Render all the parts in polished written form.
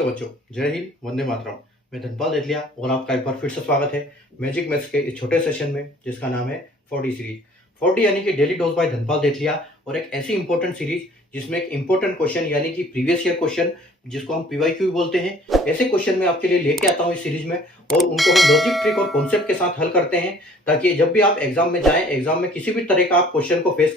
नमस्ते बच्चों, जय हिंद, वंदे मातरम। मैं धनपाल देथलिया और आपका एक बार फिर से स्वागत है मैजिक मैथ्स के इस छोटे सेशन में जिसका नाम है 4D सीरीज। 4D यानी कि डेली डोज बाय धनपाल देथलिया, और एक ऐसी इंपॉर्टेंट सीरीज जिसमें एक इंपॉर्टेंट क्वेश्चन यानी कि प्रीवियस ईयर क्वेश्चन जिसको हम PYQ भी बोलते हैं, ऐसे क्वेश्चन मैं आपके लिए लेके आता हूँ इस सीरीज में, और उनको हम लॉजिक, ट्रिक और कॉन्सेप्ट के साथ हल करते हैं ताकि जब भी आप एग्जाम में जाएं, एग्जाम में किसी भी तरह का आप क्वेश्चन को फेस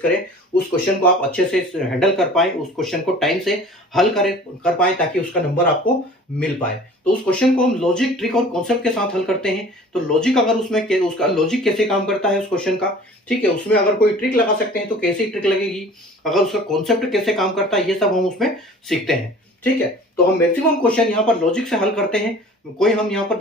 करें, उस क्वेश्चन को आप अच्छे से हैंडल कर पाएं, उस क्वेश्चन को टाइम से हल कर पाएं ताकि उसका नंबर आपको मिल पाए। तो उस क्वेश्चन को हम लॉजिक, ट्रिक और कॉन्सेप्ट के साथ हल करते हैं। तो लॉजिक, अगर उसमें उसका लॉजिक कैसे काम करता है उस क्वेश्चन का, ठीक है, उसमें अगर कोई ट्रिक लगा सकते हैं तो कैसी ट्रिक लगेगी, अगर उसका कॉन्सेप्ट कैसे काम करता है, ये सब हम उसमें सीखते हैं। ठीक है, तो हम मैक्सिमम क्वेश्चन यहाँ पर लॉजिक से हल करते हैं। कोई हम यहाँ पर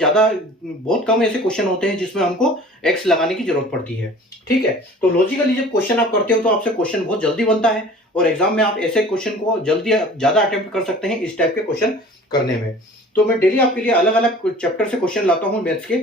बहुत कम ऐसे क्वेश्चन होते हैं जिसमें हमको एक्स लगाने की जरूरत पड़ती है। ठीक है, तो लॉजिकली जब क्वेश्चन आप करते हो तो आपसे क्वेश्चन बहुत जल्दी बनता है और एग्जाम में आप ऐसे क्वेश्चन को जल्दी ज्यादा अटेम्प्ट कर सकते हैं इस टाइप के क्वेश्चन करने में। तो मैं डेली आपके लिए अलग अलग चैप्टर से क्वेश्चन लाता हूँ मैथ्स के।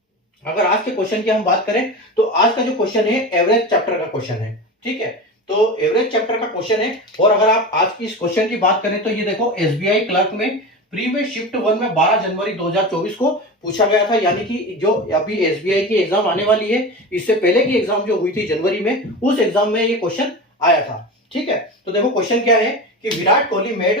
अगर आज के क्वेश्चन की हम बात करें तो आज का जो क्वेश्चन है एवरेज चैप्टर का क्वेश्चन है। ठीक है, तो एवरेज चैप्टर का क्वेश्चन है, और अगर आप आज की इस क्वेश्चन की बात करें तो ये देखो, SBI क्लर्क में प्रीवियस शिफ्ट 1 में 12 जनवरी 2024 को पूछा गया था, यानी कि जो अभी SBI की एग्जाम आने वाली है, इससे पहले की एग्जाम जो हुई थी जनवरी में, उस एग्जाम में ये क्वेश्चन आया था। ठीक है, तो देखो क्वेश्चन क्या है कि Virat Kohli made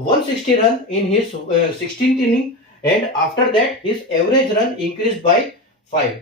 160 run in his 16th inning and after that his average run increase by 5।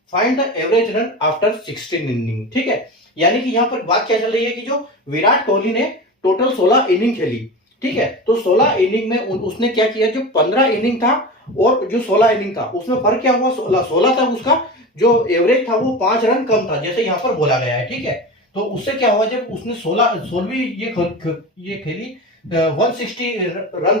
Find the average run after 16 inning. ठीक है, यानी कि यहां पर बात क्या चल रही है कि जो विराट कोहली ने टोटल 16 इनिंग खेली। ठीक है, तो 16 इनिंग में उसने क्या किया, जो 15 इनिंग था और जो 16 इनिंग था उसमें फर्क क्या हुआ, 16 तक उसका जो एवरेज था वो 5 रन कम था, जैसे यहां पर बोला गया है। ठीक है, तो उससे क्या हुआ, जब उसने 16वीं ये खेली 160 रन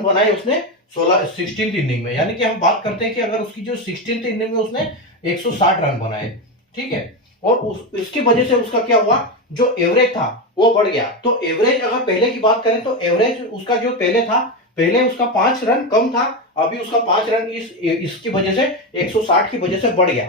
बनाए उसने 16th इनिंग में, यानी कि हम बात करते हैं कि अगर उसकी जो 16th इनिंग में उसने 160 रन बनाए। ठीक है, और इसकी वजह से उसका क्या हुआ, जो एवरेज था वो बढ़ गया। तो एवरेज अगर पहले की बात करें तो एवरेज उसका जो पहले था, पहले उसका 5 रन कम था, अभी उसका 5 रन इसकी वजह से 160 की वजह से बढ़ गया।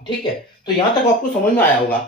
ठीक है, तो यहां तक आपको समझ में आया होगा।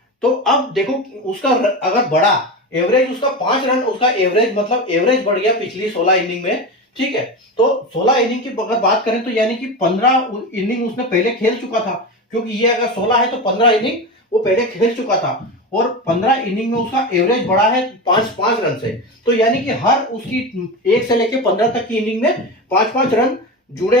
तो अब देखो उसका अगर बढ़ा एवरेज, उसका 5 रन, उसका एवरेज मतलब एवरेज बढ़ गया पिछली 16 इनिंग में। ठीक है, तो 16 इनिंग की अगर बात करें तो यानी कि 15 इनिंग उसने पहले खेल चुका था, क्योंकि ये अगर 16 है तो 15 इनिंग वो पहले खेल चुका था, और 15 इनिंग में उसका एवरेज बढ़ा है 5 रन से। तो यानी कि हर उसकी 1 से लेकर 15 तक की इनिंग में 5 रन जुड़े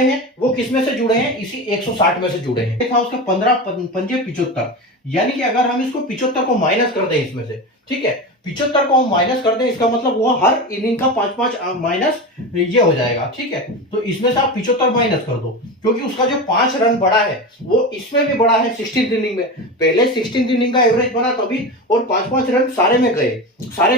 हैं। वो किस में से जुड़े हैं, इसी 160 में से जुड़े हैं। था उसका 15 पंजे 75, यानी कि अगर हम इसको 75 को माइनस कर दें इसमें से, ठीक है, 75 को हम माइनस कर दें, इसका मतलब वो हर इनिंग का 5 माइनस ये हो जाएगा। ठीक है, तो इसमें से आप 75 माइनस कर दो, क्योंकि उसका जो 5 रन बढ़ा है वो इसमें भी बढ़ा है 16th इनिंग में। पहले 16th इनिंग का एवरेज बना तभी, और 5 रन सारे में गए, सारे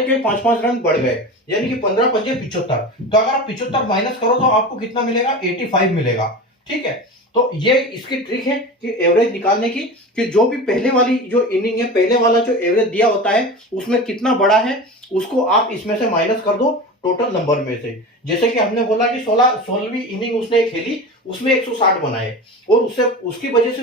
के 5 रन बढ़ गए, यानी कि 15 पंजे 75। तो अगर आप 75 माइनस करो तो आपको कितना मिलेगा, 85 मिलेगा। ठीक है, तो ये इसकी ट्रिक है कि एवरेज निकालने की, कि जो भी पहले वाली जो इनिंग है, पहले वाला जो एवरेज दिया होता है उसमें कितना बड़ा है उसको आप इसमें से माइनस कर दो टोटल नंबर में से। जैसे कि हमने बोला कि 16वीं इनिंग उसने खेली, उसमें 160 बनाए, और उसकी वजह से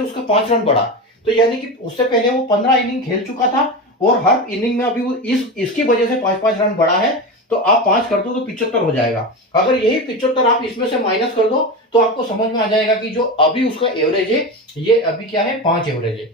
उसका 5 रन बढ़ा, तो यानी कि उससे पहले वो 15 इनिंग खेल चुका था, और हर इनिंग में अभी वो इसकी वजह से 5 रन बढ़ा है। तो आप 5 कर दो तो 75 हो जाएगा। अगर यही 75 आप इसमें से माइनस कर दो तो आपको समझ में आ जाएगा कि जो अभी उसका एवरेज है, ये अभी क्या है, 5 एवरेज है,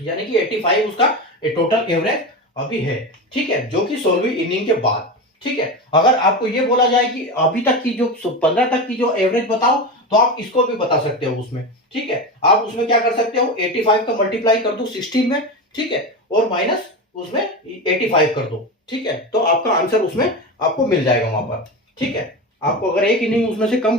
यानी कि 85 उसका टोटल एवरेज अभी है। ठीक है, जो कि 16वीं इनिंग के बाद। ठीक है, अगर आपको ये बोला जाए कि अभी तक की जो 15 तक की जो एवरेज बताओ, तो आप इसको भी बता सकते हो उसमें। ठीक है, आप उसमें क्या कर सकते हो, 85 का मल्टीप्लाई कर दो 16 में, ठीक है, और माइनस उसमें 85 कर दो। ठीक है, तो आपका आंसर उसमें आपको मिल जाएगा वहां पर। ठीक है, आपको अगर एक इनिंग उसमें से कम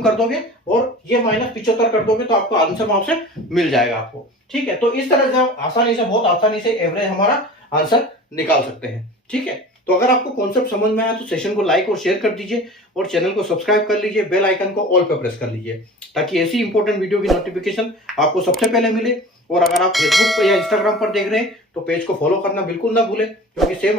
कर दोगे और ये माइनस 75 कर दोगे तो आपको आंसर वहां से मिल जाएगा आपको। ठीक है, तो इस तरह से हम आसानी से, बहुत आसानी से एवरेज हमारा आंसर निकाल सकते हैं। ठीक है, तो अगर आपको कॉन्सेप्ट समझ में आया तो सेशन को लाइक और शेयर कर दीजिए, और चैनल को सब्सक्राइब कर लीजिए, बेल आइकन को ऑल पे प्रेस कर लीजिए, ताकि ऐसी इंपॉर्टेंट वीडियो की नोटिफिकेशन आपको सबसे पहले मिले। और अगर आप फेसबुक पर या इंस्टाग्राम पर देख रहे हैं तो पेज को फॉलो करना बिल्कुल ना भूलें, क्योंकि सेम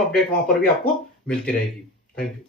अपडेट वहां पर भी आपको मिलती रहेगी। Thank you.